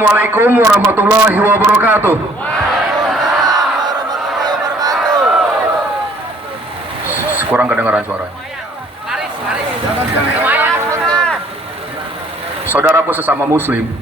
Assalamualaikum warahmatullahi wabarakatuh. Kurang kedengaran suaranya. Saudaraku sesama muslim,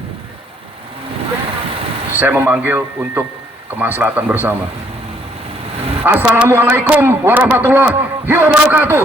saya memanggil untuk kemaslahatan bersama. Assalamualaikum warahmatullahi wabarakatuh.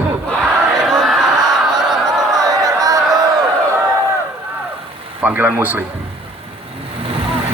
Panggilan muslim.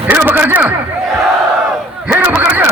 Hidup bekerja. Hidup bekerja.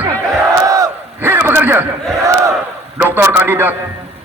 Hidup bekerja. Doktor kandidat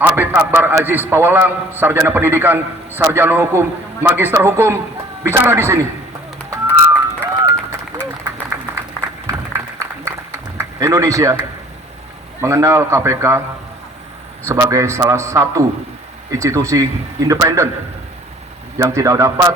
Abid Akbar Aziz Pawalang, sarjana pendidikan, sarjana hukum, magister hukum, bicara di sini. Indonesia mengenal KPK sebagai salah satu institusi independen yang tidak dapat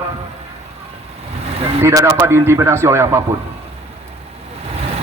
diintimidasi oleh apapun.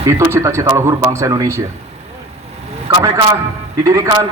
Itu cita-cita luhur bangsa Indonesia. KPK didirikan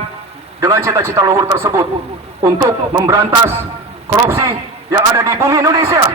dengan cita-cita luhur tersebut untuk memberantas korupsi yang ada di bumi Indonesia.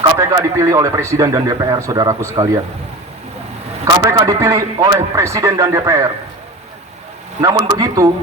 KPK dipilih oleh Presiden dan DPR, saudaraku sekalian. KPK dipilih oleh Presiden dan DPR. Namun begitu,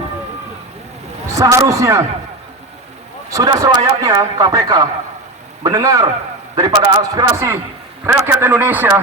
seharusnya sudah selayaknya KPK mendengar daripada aspirasi rakyat Indonesia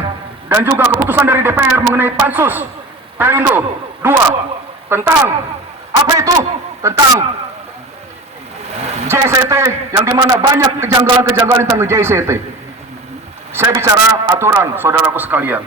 dan juga keputusan dari DPR mengenai Pansus Pelindo 2 tentang apa itu? Tentang JCT, yang dimana banyak kejanggalan-kejanggalan tentang JCT. Saya bicara aturan, saudaraku sekalian.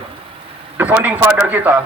The founding father kita,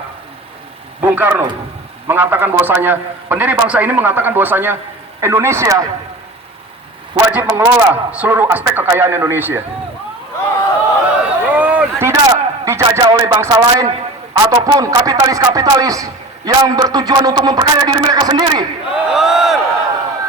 Bung Karno, mengatakan bahwasanya, pendiri bangsa ini mengatakan bahwasanya Indonesia wajib mengelola seluruh aspek kekayaan Indonesia, tidak dijajah oleh bangsa lain ataupun kapitalis-kapitalis yang bertujuan untuk memperkaya diri mereka sendiri.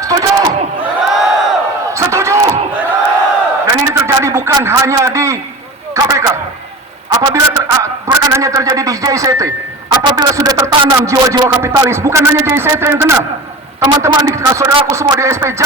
Setuju? Setuju? Dan ini terjadi bukan hanya di KPK. Apabila bukan hanya terjadi di JCT, apabila sudah tertanam jiwa-jiwa kapitalis, bukan hanya JCT yang kena. Teman-teman di saudaraku semua di SPJ,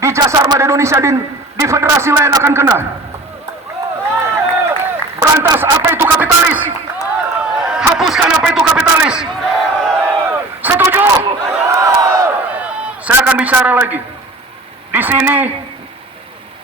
di Jasa Armada Indonesia, di federasi lain akan kena. Berantas apa itu kapitalis. Hapuskan apa itu kapitalis. Setuju? Saya akan bicara lagi. Di sini,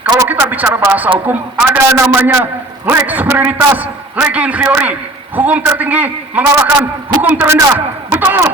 kalau kita bicara bahasa hukum, ada namanya lex superioritas, legi inferiori. Hukum tertinggi mengalahkan hukum terendah. Betul?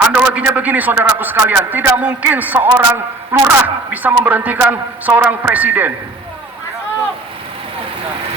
Analoginya begini, saudaraku sekalian, tidak mungkin seorang lurah bisa memberhentikan seorang presiden.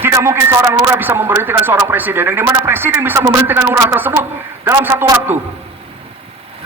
Tidak mungkin seorang lurah bisa memberhentikan seorang presiden, yang dimana presiden bisa memberhentikan lurah tersebut dalam satu waktu.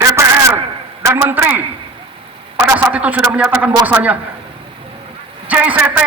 DPR dan menteri pada saat itu sudah menyatakan bahwasanya JCT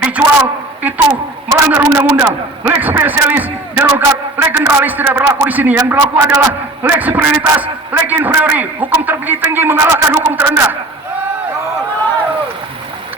dijual itu melanggar undang-undang. Lex spesialis, derogat, leg generalis tidak berlaku di sini. Yang berlaku adalah lex superioritas, leg inferiori. Hukum tertinggi mengalahkan hukum terendah.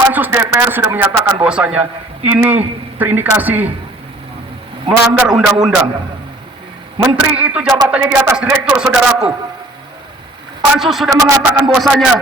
Pansus DPR sudah menyatakan bahwasanya ini terindikasi melanggar undang-undang. Menteri itu jabatannya di atas direktur, saudaraku. Pansus sudah mengatakan bahwasanya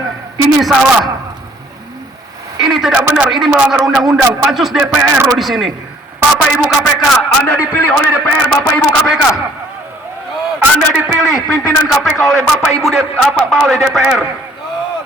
ini salah. Ini tidak benar, ini melanggar undang-undang. Pansus DPR loh di sini. Bapak Ibu KPK, Anda dipilih oleh DPR, Bapak Ibu KPK. Anda dipilih pimpinan KPK oleh Bapak Ibu oleh DPR.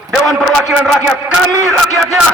Dewan Perwakilan Rakyat, kami rakyatnya.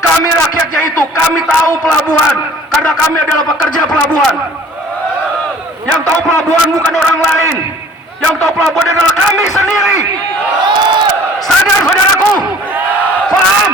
Kami rakyatnya itu, kami tahu pelabuhan karena kami adalah pekerja pelabuhan. Yang tahu pelabuhan bukan orang lain. Yang tahu pelabuhan adalah kami sendiri. Sadar, saudaraku? Paham?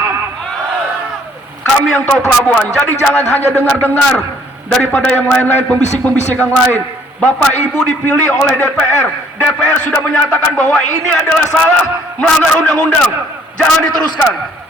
Kami yang tahu pelabuhan. Jadi jangan hanya dengar-dengar daripada yang lain-lain, pembisik-pembisik yang lain. Bapak Ibu dipilih oleh DPR. DPR sudah menyatakan bahwa ini adalah salah, melanggar undang-undang. Jangan diteruskan.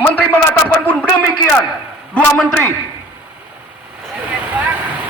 Menteri mengatakan pun demikian. Dua menteri,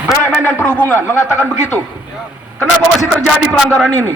BUMN dan Perhubungan, mengatakan begitu. Kenapa masih terjadi pelanggaran ini?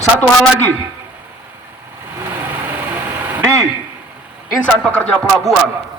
Satu hal lagi, di insan pekerja pelabuhan,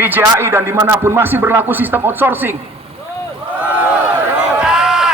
di JAI dan dimanapun masih berlaku sistem outsourcing.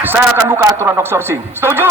Saya akan buka aturan outsourcing. Setuju?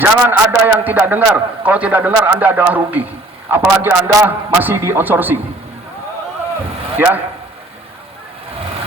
Jangan ada yang tidak dengar. Kalau tidak dengar, Anda adalah rugi. Apalagi Anda masih di outsourcing. Ya.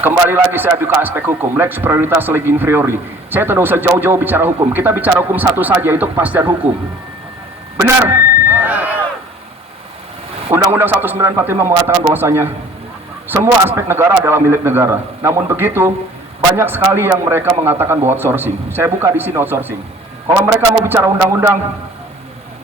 Kembali lagi saya buka aspek hukum, lex prioritas leg inferiori. Saya tidak usah jauh-jauh bicara hukum. Kita bicara hukum satu saja, itu kepastian hukum. Benar? Undang-Undang 1945 mengatakan bahwasanya semua aspek negara adalah milik negara. Namun begitu, banyak sekali yang mereka mengatakan bahwa outsourcing. Saya buka di sini outsourcing. Kalau mereka mau bicara undang-undang,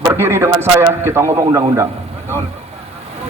berdiri dengan saya, kita ngomong undang-undang.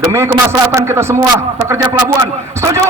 Demi kemaslahatan kita semua, pekerja pelabuhan, setuju?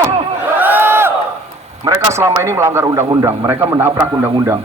Mereka selama ini melanggar undang-undang, mereka menabrak undang-undang.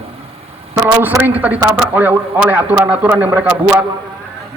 Terlalu sering kita ditabrak oleh aturan-aturan yang mereka buat,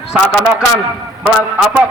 seakan-akan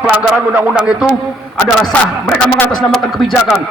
pelanggaran undang-undang itu adalah sah. Mereka mengatasnamakan kebijakan.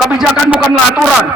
Kebijakan bukanlah aturan.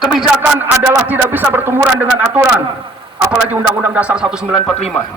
Kebijakan adalah tidak bisa bertumuran dengan aturan. Apalagi Undang-Undang Dasar 1945.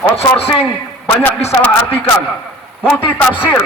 Outsourcing banyak disalahartikan, multitafsir.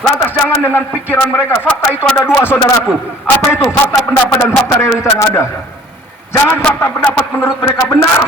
Lantas jangan dengan pikiran mereka. Fakta itu ada dua, saudaraku. Apa itu? Fakta pendapat dan fakta realita yang ada. Jangan fakta pendapat menurut mereka benar,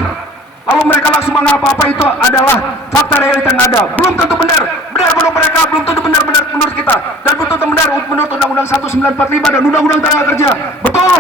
lalu mereka langsung menganggap apa itu adalah fakta realita yang ada. Belum tentu benar. Benar menurut mereka, belum tentu benar menurut kita. Dan belum tentu benar menurut Undang-Undang 1945 dan Undang-Undang Tenaga Kerja. Betul?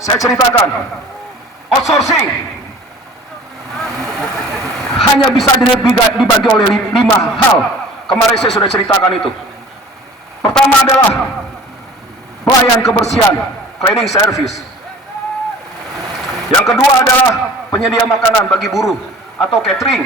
Saya ceritakan. Outsourcing hanya bisa dibagi oleh 5 hal. Kemarin saya sudah ceritakan itu. Pertama adalah pelayan kebersihan, cleaning service. Yang kedua adalah penyedia makanan bagi buruh atau catering.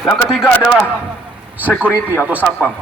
Yang ketiga adalah security atau satpam.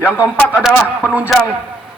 Yang keempat adalah penunjang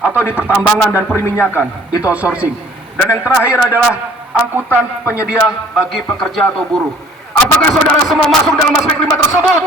atau di pertambangan dan perminyakan, itu outsourcing. Dan yang terakhir adalah angkutan penyedia bagi pekerja atau buruh. Apakah saudara semua masuk dalam aspek 5 tersebut?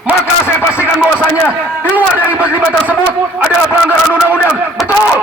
Maka saya pastikan bahwasanya di luar dari 5 tersebut adalah pelanggaran undang-undang. Betul?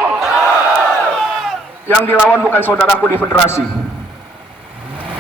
Yang dilawan bukan saudaraku di federasi.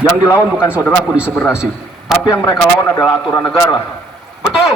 Yang dilawan bukan saudaraku di federasi. Tapi yang mereka lawan adalah aturan negara. Betul?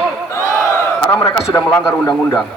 Karena mereka sudah melanggar undang-undang.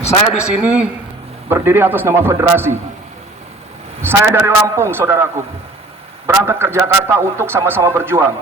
Saya di sini berdiri atas nama federasi. Saya dari Lampung, saudaraku. Berangkat ke Jakarta untuk sama-sama berjuang.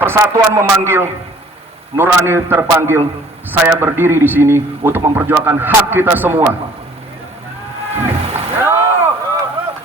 Persatuan memanggil, nurani terpanggil. Saya berdiri di sini untuk memperjuangkan hak kita semua.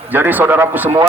Jadi saudaraku semua,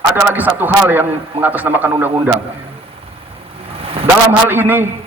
ada lagi satu hal yang mengatasnamakan undang-undang. Dalam hal ini,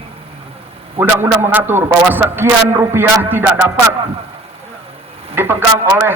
undang-undang mengatur bahwa sekian rupiah tidak dapat dipegang oleh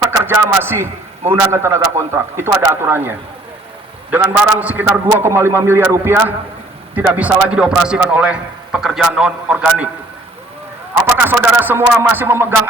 pekerja masih menggunakan tenaga kontrak. Itu ada aturannya. Dengan barang sekitar 2,5 miliar rupiah tidak bisa lagi dioperasikan oleh pekerja non-organik. Apakah saudara semua masih memegang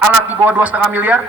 alat di bawah 2,5 miliar?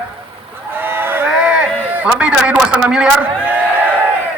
Lebih dari 2,5 miliar?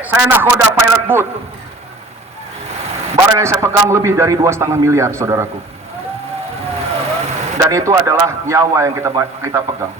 Saya nakoda pilot boot. Barang yang saya pegang lebih dari 2,5 miliar, saudaraku. Dan itu adalah nyawa yang kita pegang.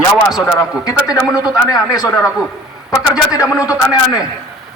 Nyawa, saudaraku. Kita tidak menuntut aneh-aneh, saudaraku. Pekerja tidak menuntut aneh-aneh.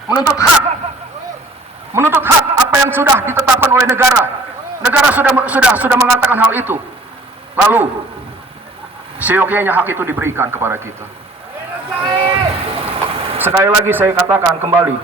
Menuntut hak. Menuntut hak apa yang sudah ditetapkan oleh negara. Negara sudah mengatakan hal itu. Lalu seyogyanya hak itu diberikan kepada kita. Sekali lagi saya katakan kembali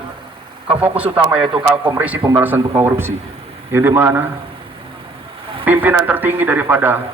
ke fokus utama, yaitu Komisi Pemberantasan Korupsi. Yang dimana pimpinan tertinggi daripada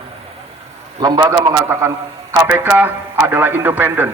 lembaga mengatakan KPK adalah independen.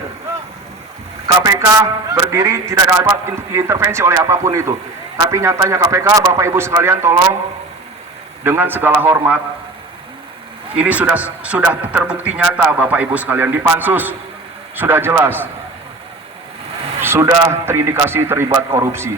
KPK berdiri tidak dapat diintervensi oleh apapun itu. Tapi nyatanya KPK, Bapak Ibu sekalian, tolong dengan segala hormat, ini sudah terbukti nyata, Bapak Ibu sekalian, di pansus sudah jelas, sudah terindikasi terlibat korupsi.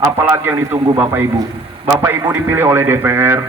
Apalagi yang ditunggu, Bapak Ibu? Bapak Ibu dipilih oleh DPR.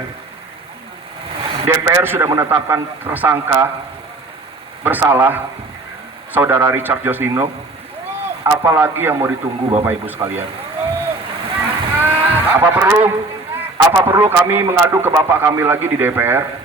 DPR sudah menetapkan tersangka bersalah Saudara Richard Joslino. Apalagi yang mau ditunggu, Bapak Ibu sekalian? Apa perlu kami mengadu ke Bapak kami lagi di DPR?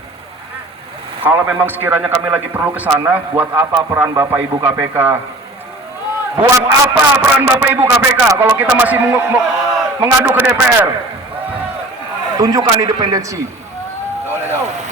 Kalau memang sekiranya kami lagi perlu ke sana, buat apa peran Bapak Ibu KPK? Buat apa peran Bapak Ibu KPK kalau kita masih mengadu ke DPR? Tunjukkan independensi.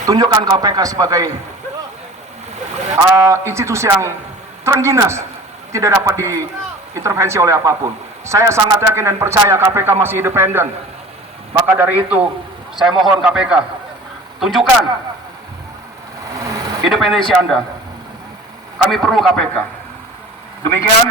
Tunjukkan KPK sebagai institusi yang terengginas, tidak dapat diintervensi oleh apapun. Saya sangat yakin dan percaya KPK masih independen. Maka dari itu, saya mohon KPK, tunjukkan independensi Anda. Kami perlu KPK. Demikian,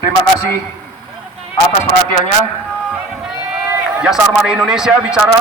terima kasih atas perhatiannya. Jasa Armada Indonesia bicara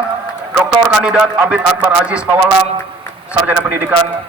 Dr. Kandidat Abid Akbar Aziz Pawalang, Sarjana Pendidikan,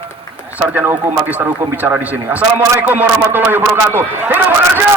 Sarjana Hukum, Magister Hukum bicara di sini. Assalamualaikum warahmatullahi wabarakatuh. Hidup bekerja!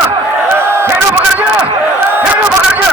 Hidup bekerja! Hidup bekerja!